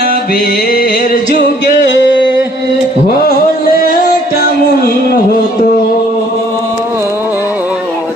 নবীর যুগে হলে কেমন হতো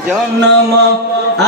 জন্ম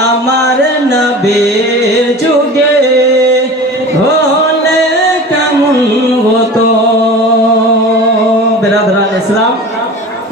আমার নবীর যুগে হলে কেমন হতো। বিরাদরান ইসলাম,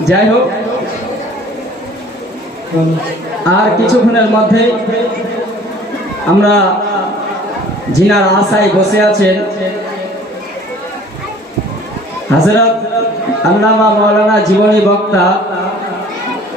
যাই হোক আর কিছুক্ষণের মধ্যে আমরা জিনার আশায় বসে আছেন হযরত আল্লামা মাওলানা জীবনী বক্তা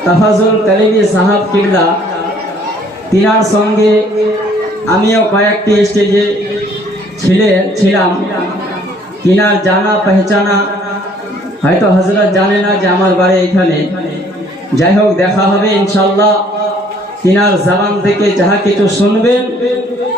তাফাজুল কালিমি সাহাব কিবলা, তিনার সঙ্গে আমিও কয়েকটি স্টেজে ছিলাম। তিনার জানা পেহচানা হয়তো হযরত জানে না যে আমার বাড়ি এখানে। যাই হোক দেখা হবে ইনশাল্লাহ। তিনার জবান থেকে যাহা কিছু শুনবেন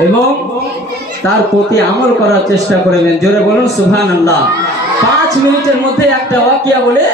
এবং তার প্রতি আমল করার চেষ্টা করবেন। জোরে বলুন সুবহানাল্লাহ। 5 মিনিটের মধ্যে একটা ওয়াকিয়া বলে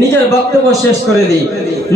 নিজের বক্তব্য শেষ করে দিই।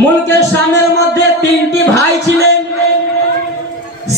মুলকের শানের মধ্যে 3টি ভাই ছিলেন।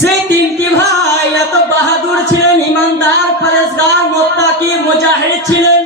সেই 3টি ভাই এত বাহাদুর ছিলেন, ইমানদার, পরেজগার, মুত্তাকি, মুজাহিদ ছিলেন।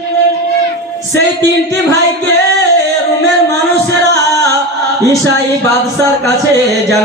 সেই 3টি ভাইকে রোমের মানুষেরা ঈসাই বাদশার কাছে যেন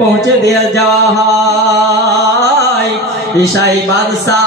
পৌঁছে দিয়ে যাওয়া হয়। ঈসাই বাদশাহ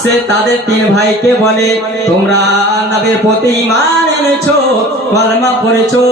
সে তাদের 3 ভাইকে বলে, তোমরা নবীর প্রতি ঈমান এনেছো, কলমা পড়েছো,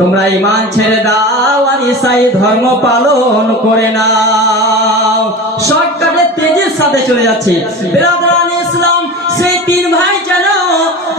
তোমরা ঈমান ছেড়ে দাও আর ঈসাই ধর্ম পালন করে নাও। শর্টকাটে তেজের সাথে চলে যাচ্ছে। বিরাদরান ইসলাম, সেই 3 ভাই যেন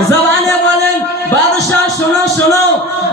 জবানে বলেন, বাদশাহ শোনো শোনো,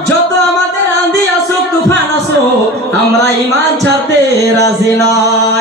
যত আমাদের আঁধি আসুক, তুফান আসুক, আমরা ঈমান ছাড়তে রাজি না।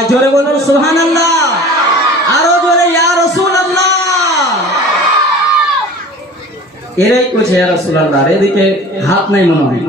জোরে বলুন সুবহানাল্লাহ। আরো জোরে ইয়া রাসূলুল্লাহ। এরাই কইছে ইয়া রাসূলুল্লাহ, এদিকে হাত নাই মনে হয়,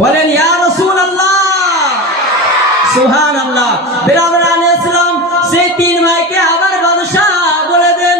বলেন ইয়া রাসূলুল্লাহ সুবহানাল্লাহ। বিরাদরান ইসলাম, সেই 3 ভাইকে আবার বাদশাহ বলে দেন,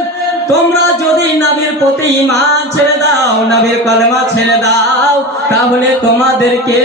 তোমরা যদি নবীর প্রতি ঈমান ছেড়ে দাও, নবীর কলেমা ছেড়ে দাও, তাহলে তোমাদেরকে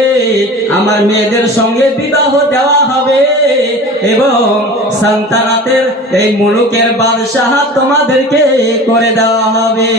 আমার মেয়েদের সঙ্গে বিবাহ দেওয়া হবে এবং সন্তানাতের এই মুলুকের বাদশাহ তোমাদেরকে করে দেওয়া হবে।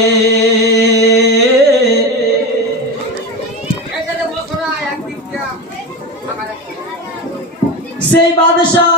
সেই বাদশাহ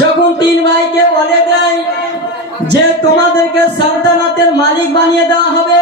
যখন 3 ভাইকে বলে দেয় যে তোমাদেরকে সালতানাতের মালিক বানিয়ে দেওয়া হবে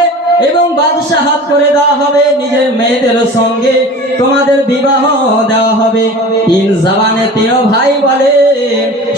এবং বাদশাহাত করে দেওয়া হবে, নিজের মেয়েদের সঙ্গে তোমাদের বিবাহ দেওয়া হবে, 3 জবানে 3 ভাই বলে,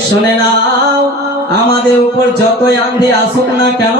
শুনে নাও, আমাদের উপর যতই আঁধি আসুক না কেন,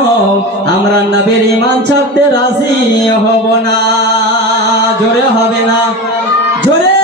আমরা নবীর ঈমান ছাড়তে রাজি হব না। জোরে হবে না, জোরে।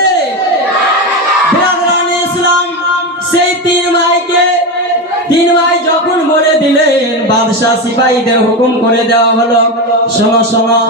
বিরাদরান ইসলাম, সেই 3 ভাইকে 3 ভাই যখন বলে দিলেন, বাদশাহ সিপাহীদের হুকুম করে দেওয়া হলো, শোনো শোনো,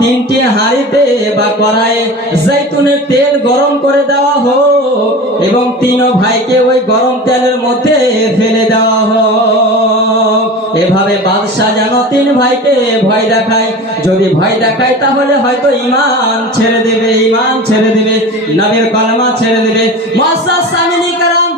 3টি হাঁড়িতে বা কড়াইয়ে জৈতুনের তেল গরম করে দেওয়া হোক এবং 3 ভাইকে ওই গরম তেলের মধ্যে ফেলে দেওয়া হোক। এভাবে বাদশাহ যেন 3 ভাইকে ভয় দেখায়। যদি ভয় দেখায় তাহলে হয়তো ঈমান ছেড়ে দেবে, ঈমান ছেড়ে দেবে, নবীর কলেমা ছেড়ে দেবে। মুআজ্জাজ সামিনী کرام,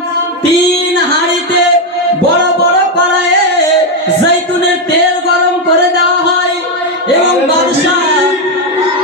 3 হাঁড়িতে বড় বড় কড়াইয়ে জৈতুনের তেল গরম করে দেওয়া হয় এবং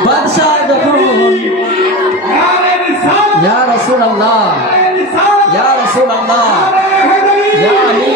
বাদশাহ যখন ইয়া রাসূলুল্লাহ, ইয়া রাসূলুল্লাহ, ইয়া আলী,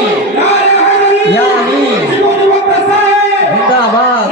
ইয়া আলী, জিন্দাবাদ,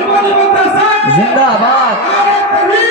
জিন্দাবাদ,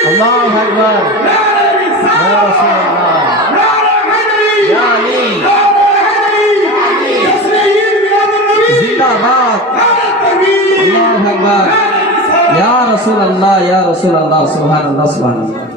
আল্লাহু আকবার, ইয়া রাসূলুল্লাহ, ইয়া আলী, জিন্দাবাদ, আল্লাহু আকবার, ইয়া রাসূলুল্লাহ, ইয়া রাসূলুল্লাহ, সুবহানাল্লাহ, সুবহানাল্লাহ।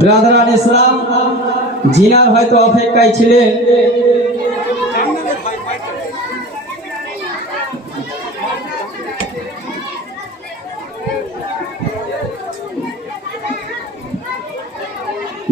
ব্রাদারান ইসলাম, জিনার হয়তো অপেক্ষায় ছিলেন।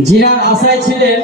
জিনার আশায় ছিলেন,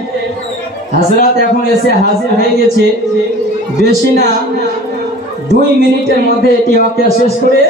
হযরত এখন এসে হাজির হয়ে গেছে। বেশি না 2 মিনিটের মধ্যে এটি ওয়াকিয়া শেষ করে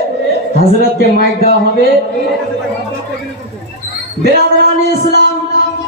হযরতকে মাইক দেওয়া হবে। বেরাদারানে ইসলাম,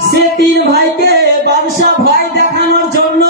সে 3 ভাইকে বাদশা ভয় দেখানোর জন্য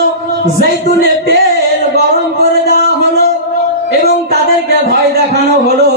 জৈতুনের তেল গরম করে দেওয়া হলো এবং তাদেরকে ভয় দেখানো হলো,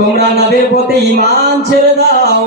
তোমরা নবীর প্রতি ঈমান ছেড়ে দাও,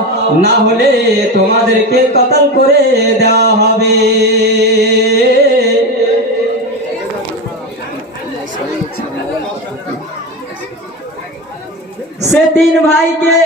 না হলে তোমাদেরকে কতল করে দেওয়া হবে। সে 3 ভাইকে,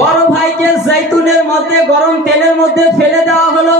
বড় ভাইকে জৈতুনের মধ্যে গরম তেলের মধ্যে ফেলে দেওয়া হলো।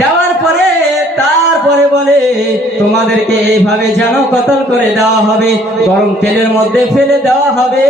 দেওয়ার পরে তারপরে বলে, তোমাদেরকে এইভাবে যেন কতল করে দেওয়া হবে, গরম তেলের মধ্যে ফেলে দেওয়া হবে।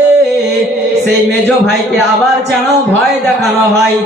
সেই মেজো ভাইকে আবার যেন ভয় দেখানো হয়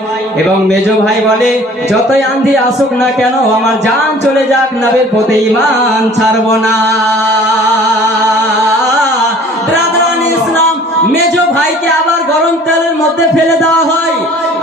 এবং মেজো ভাই বলে, যতই আঁধি আসুক না কেন আমার জান চলে যাক, নবীর প্রতি ঈমান ছাড়বো না। ব্রাদারান ইসলাম, মেজো ভাইকে আবার গরম তেলের মধ্যে ফেলে দেওয়া হয়।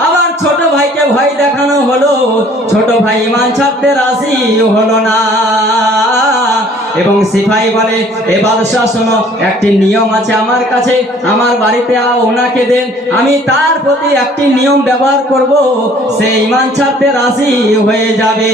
আবার ছোট ভাইকে ভয় দেখানো হলো, ছোট ভাই ঈমান ছাড়তে রাজি হলো না। এবং সিপাহী বলে, এ বাদশা শোনো, একটি নিয়ম আছে আমার কাছে, আমার বাড়িতে ওনাকে দেন, আমি তার প্রতি একটি নিয়ম ব্যবহার করব, সে ঈমান ছাড়তে রাজি হয়ে যাবে।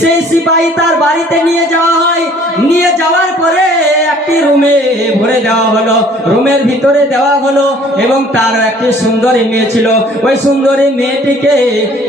সেই সিপাহী তার বাড়িতে নিয়ে যাওয়া হয়। নিয়ে যাওয়ার পরে একটি রুমে ভরে দেওয়া হলো, রুমের ভিতরে দেওয়া হলো এবং তার একটি সুন্দরী মেয়ে ছিল, ওই সুন্দরী মেয়েটিকে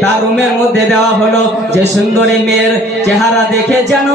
তার রুমের মধ্যে দেওয়া হলো। যে সুন্দরী মেয়ের চেহারা দেখে যেন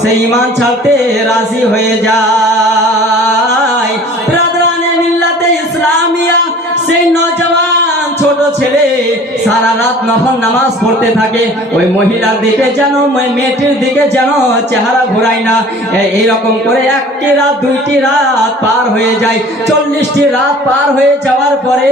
সেই ঈমান ছাড়তে রাজি হয়ে যায়। ব্রাদারানে মিল্লাতে ইসলামিয়া, সেই নওজওয়ান ছোট ছেলে সারা রাত নফল নামাজ পড়তে থাকে। ওই মহিলার দিকে যেন, ওই মেয়েটির দিকে যেন চেহারা ঘোরায় না। এইরকম করে 1টি রাত 2টি রাত পার হয়ে যায়। 40টি রাত পার হয়ে যাওয়ার পরে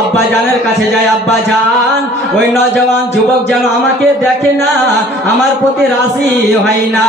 আব্বা জানের কাছে যায়, আব্বা জান, ওই নওজওয়ান যুবক যেন আমাকে দেখে না, আমার প্রতি রাজি হয় না।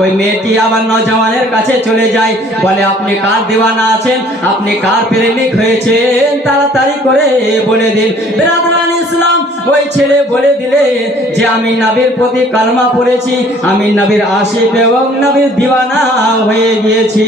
ওই মেয়েটি আবার নওজওয়ানের কাছে চলে যায়, বলে, আপনি কার দিওয়ানা আছেন, আপনি কার প্রেমিক হয়েছেন, তাড়াতাড়ি করে বলে দিন। ব্রাদারান ইসলাম, ওই ছেলে বলে দিলে যে আমি নবীর প্রতি কালমা পড়েছি, আমি নবীর আশিক এবং নবীর দিওয়ানা হয়ে গিয়েছি।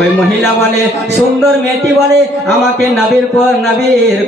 ওই মহিলা বলে, সুন্দর মেয়েটি বলে, আমাকে নবীর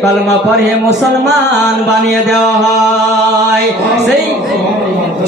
কালমা পড়ে মুসলমান বানিয়ে দেওয়া হয়। সেই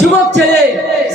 যুবক ছেলে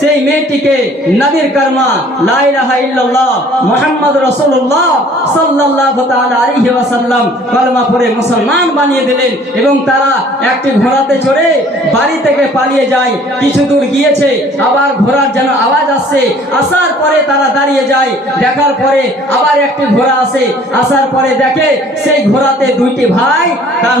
সেই মেয়েটিকে নবীর কালমা লা ইলাহা ইল্লাল্লাহ মুহাম্মদ রাসূলুল্লাহ সাল্লাল্লাহু তাআলা আলাইহি ওয়াসাল্লাম কালমা পড়ে মুসলমান বানিয়ে দিলেন এবং তারা একটি ঘোড়াতে চড়ে বাড়ি থেকে পালিয়ে যায়। কিছু দূর গিয়েছে, আবার ঘোড়ার যেন আওয়াজ আসছে, আসার পরে তারা দাঁড়িয়ে যায়। দেখার পরে আবার একটি ঘোড়া আসে, আসার পরে দেখে সেই ঘোড়াতে 2টি ভাই তার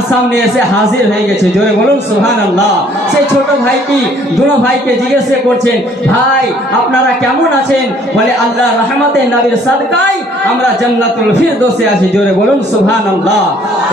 সামনে এসে হাজির হয়ে গেছে। জোরে বলুন সুবহানাল্লাহ। সেই ছোট ভাইটি দুনো ভাইকে জিজ্ঞেস করছেন, ভাই আপনারা কেমন আছেন? বলে, আল্লাহর রহমতে নবীর সাদকায় আমরা জান্নাতুল ফিরদৌসে আছি। জোরে বলুন সুবহানাল্লাহ।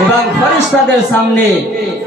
এবং ফেরেশতাদের সামনে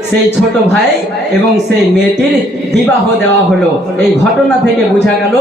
সেই ছোট ভাই এবং সেই মেয়েটির বিবাহ দেওয়া হলো। এই ঘটনা থেকে বোঝা গেল,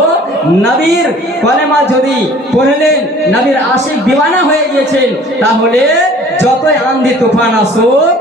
নবীর কলেমা যদি পড়লেন, নবীর আশিক দিওয়ানা হয়ে গিয়েছেন, তাহলে যতই আঁধি তুফান আসুক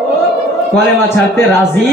কলেমা ছাড়তে রাজি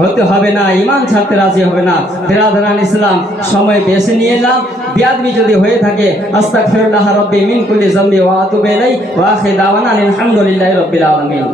হতে হবে না, ঈমান ছাড়তে রাজি হবে না। বিরাদারান ইসলাম, সময় বেশি নিয়ে এলাম, বিয়াদবি যদি হয়ে থাকে আস্তাগফিরুল্লাহ রাব্বি মিন কুল্লি যামবি ওয়া আতুবু ইলাইহি ওয়া আখিরু দাওয়ানা আলহামদুলিল্লাহি রাব্বিল আলামিন।